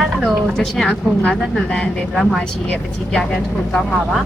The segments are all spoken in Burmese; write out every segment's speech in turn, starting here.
Hello ကျရှင်အခု52လမ်းလေးလောက်မှရှိရဲ့ပကြီးပြခန်းတစ်ခုတောင်းပါပါ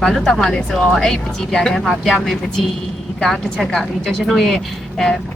ဘာလို့တောင်းပါလဲဆိုတော့အဲ့ပကြီးပြခန်းမှာပြမယ်ပကြီးကတစ်ချက်ကဒီကျရှင်တို့ရဲ့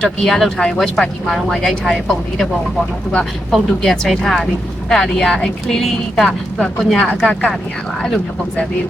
တော်ကီကလောက်ထားတဲ့ watch party မှာတော့ရိုက်ထားတဲ့ပုံလေးတစ်ပုံပေါ့နော်သူကပုံတူပြန်ဆွဲထားတာလေအဲ့ဒါလေးကအဲ့ကလေးလေးကသူကကိုညာအကကနေရပါအဲ့လိုမျိုးပုံစံလေး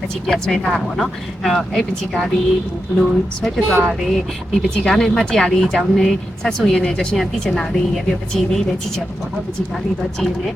ပကြီးပြန်ဆွဲထားတာပေါ့နော်အဲ့ပကြီးကားလေးဘလို့ဆွဲဖြစ်သွားတာလေဒီပကြီးကားနဲ့မှတ်တရလေးအကြောင်းနဲ့ဆက်ဆိုရင်းနဲ့ကျရှင်ကသိချင်တာလေးရပြီးပကြီးလေးလည်းကြည့်ချက်ပေါ့နော်ပကြီးကားလေးတော့ကြည့်နေ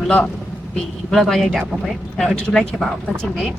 ဘလော့ဒီဘလော့သွားရိုက်တာပေါ့ပဲအဲ့တော့အတူတူလိုက်ခဲ့ပါအောင်ပတ်ကြည့်မယ်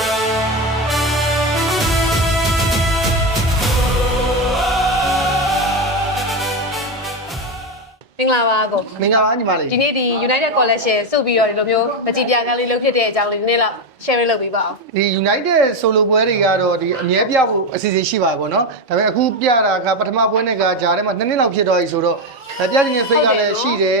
မင်္ဂလာပါကိုမင်္ဂလာပါညီမလေးဒီနေ့ဒီ United Collection စုပြီးတော့ဒီလိုမျိုးပကြီးပြခန်းလေးလုပ်ဖြစ်တဲ့အကြောင်းလေးဒီနေ့လောက် share လုပ်ပေးပါအောင်ဒီ United Solo ပွဲတွေကတော့ဒီအမြဲပြဖို့အစီအစဉ်ရှိပါပေါ့နော်ဒါပေမဲ့အခုပြတာကပထမပွဲနဲ့ကဂျားထဲမှာ2နှစ်လောက်ဖြစ်တော့ပြီဆိုတော့ပြချင်တဲ့စိတ်ကလည်းရှိတယ်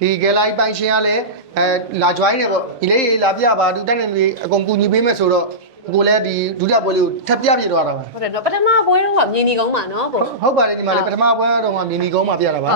ဒီဂယ်လိုက်ပိုင်ရှင်ကလည်းလာ join နေပေါ့ဒီလေးလာပြပါသူတက်နေပြီအကုန်ကူညီပေးမယ်ဆိုတော့ကိုလည်းဒီဒုတိယပွဲလေးကိုထပ်ပြပြသွားတာပါဟုတ်တယ်နော်ပထမပွဲတော့ကမြင်းဒီကုန်းမှာနော်ပေါ့ဟုတ်ပါတယ်ဒီမှာလေပထမပွဲတော့ကမြင်းဒီကုန်းမှာပြတာပါ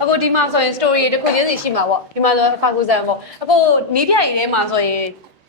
အခုဒီမှာဆိုရင် story တစ်ခုချင်းစီရှိမှာပေါ့ဒီမှာဆိုဖာကူဇန်ပေါ့အခုနီးပြရင်ထဲမှာဆိုရင်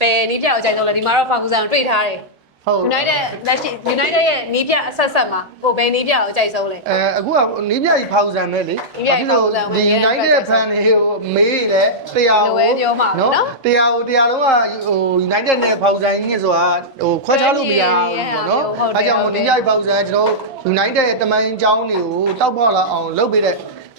ဘယ်နီးပြကိုကြိုက်တော့လဲဒီမှာတော့ဖာကူဇန်ကိုတွေ့ထားတယ်ဟုတ် United လက်ရှိ United ရဲ့နီးပြအဆက်ဆက်မှာဟိုဘယ်နီးပြကိုကြိုက်ဆုံးလဲအခုကနီးပြကြီးဖောက်ဆန်ပဲလေဒီ United fan တွေဟိုမေးတယ်တရားကိုနော်တရားကိုတရားလုံးကဟို United နဲ့ဖောက်ဆန်ကြီးဆိုတာဟိုခွဲခြားလို့မရဘူးပေါ့နော်အဲကြောင့်နီးပြကြီးဖောက်ဆန်ကျွန်တော် United ရဲ့တမန်အကြောင်းတွေကိုတောက်ပေါက်လာအောင်လုပ်ပေးတဲ့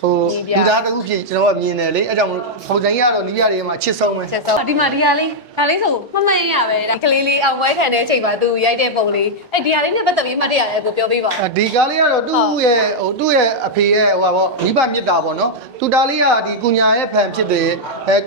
ဟိုလူသားတခုဖြစ်ကျွန်တော်ကမြင်တယ်လေအဲကြောင့်ဖောက်ဆန်ကြီးကတော့နီးပြတွေမှာအချစ်ဆုံးပဲဒီမှာဒီဟာလေးဒါလေးဆိုမှတ်မှန်ရပဲဒါကလေးလေးအောင်ဝိုင်းခံတဲ့အချိန်မှာသူရိုက်တဲ့ပုံလေးအဲ့ဒီဟာလေးနဲ့ပတ်သက်ပြီးမှတ်တရတယ်ကိုပြောပေးပါဒီကားလေးကတော့သူ့ရဲ့အဖေရဲ့ဟိုပါပေါ့မိဘမြစ်တာပေါ့နော်သူတားလေးကဒီကုညာရဲ့ဖန်ဖြစ်တယ်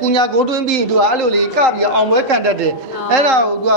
ကုညာကိုတွင်းပြီးသူကအဲ့လိုလေးကပြီးအောင်ပွဲခံတတ်တယ်အဲ့ဒါကိုသူက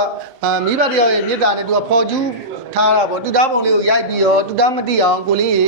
မိဘတယောက်ရဲ့မြစ်တာနဲ့သူကဖော်ကျူးထားတာပေါ့သူတားပုံလေးကိုရိုက်ပြီးတော့သူတားမတိအောင်ကိုလေး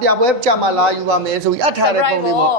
ပြပွဲကြမှာလာယူပါမယ်ဆိုပြီးအပ်ထားတဲ့ပုံလေးပေါ့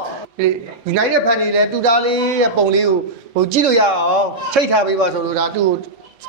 United fan တွေလည်းတူတားလေးရဲ့ပုံလေးကိုဟိုကြည့်လို့ရအောင်ချိတ်ထားပေးပါဆိုလို့ဒါသူ့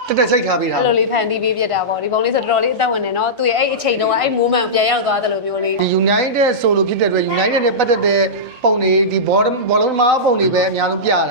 ကိုတက်ချိတ်ထားပေးတာအဲ့လိုလေးဖန်တီးပေးပြတာပေါ့ဒီပုံလေးဆိုတော်တော်လေးအသက်ဝင်နေနော်သူရဲ့အဲ့အချိန်တုန်းကအဲ့ moment ကိုပြန်ရောက်သွားတယ်လို့မျိုးလေးဒီ United Solo ဖြစ်တဲ့အတွက် United နဲ့ပတ်သက်တဲ့ပုံတွေဒီဘောလုံးမှာပုံတွေပဲအများဆုံးပြတာ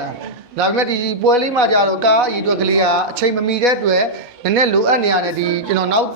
ဒါပေမဲ့ဒီပွဲလေးမှာကြတော့ကားအီအတွက်ကလေးကအချိန်မမီတဲ့အတွက်နည်းနည်းလိုအပ်နေရတယ်ဒီကျွန်တော်နောက်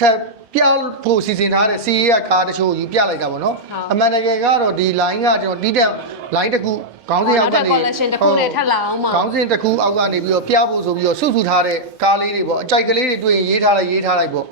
ထပ်ပြဖို့စီစဉ်ထားတဲ့စီးရဲကားတချို့ယူပြလိုက်တာပေါ့နော်အမှန်တကယ်ကတော့ဒီ line ကကျွန်တော်တီးတဲ့ line တစ်ခုခေါင်းစဉ်အောက်ကနေ collection တစ်ခုနဲ့ထပ်လာအောင်ပါခေါင်းစဉ်တစ်ခုအောက်ကနေပြီးတော့ပြဖို့ဆိုပြီးတော့စုထားတဲ့ကားလေးတွေပေါ့အကြိုက်ကလေးတွေတွေ့ရင်ရေးထားလိုက်ပေါ့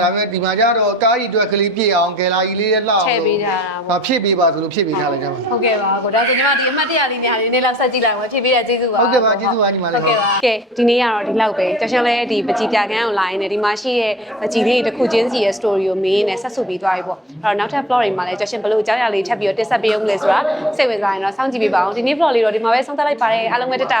ဒါပေမဲ့ဒီမှာကျတော့ကားကြီးအတွက်ကလေးပြည့်အောင်ဂယ်လာကြီးလေးနဲ့လှအောင်ထည့်ပေးထားတာပေါ့ဖြည့်ပေးပါဆိုလို့ဖြည့်ပေးထားလိုက်ကြပါဟုတ်ကဲ့ပါကိုဒါဆိုညီမဒီအမှတ်တရလေးနဲ့ဟာလေးနည်းလောက်ဆက်ကြည့်လိုက်ပါဖြည့်ပေးတဲ့ကျေးဇူးပါဟုတ်ကဲ့ပါကျေးဇူးပါညီမလေးဟုတ်ကဲ့ပါကဲဒီနေ့ကတော့ဒီလောက်ပဲကျော်ရှင်လည်းဒီပကြီးပြခန်းကိုလာရင်လည်းဒီမှာရှိတဲ့ပကြီးလေးတစ်ခုချင်းစီရဲ့ story ကိုမေးနေဆက်စုပြီးသွားပြီပေါ့အဲ့တော့နောက်ထပ် vlog တွေမှာလည်းကျော်ရှင်ဘလို့အကြောင်းအရာလေးထပ်ပြီးတော့တင်ဆက်ပေးအောင်လဲဆိုတာစိတ်ဝင်စားရင်တော့စောင့်ကြည့်ပေးပါအောင်ဒီနေ့ vlog လေးတော့ဒီမှာပဲဆုံးသက်လိုက်ပါတယ်အားလုံးပဲတက်တာ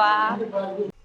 ပါ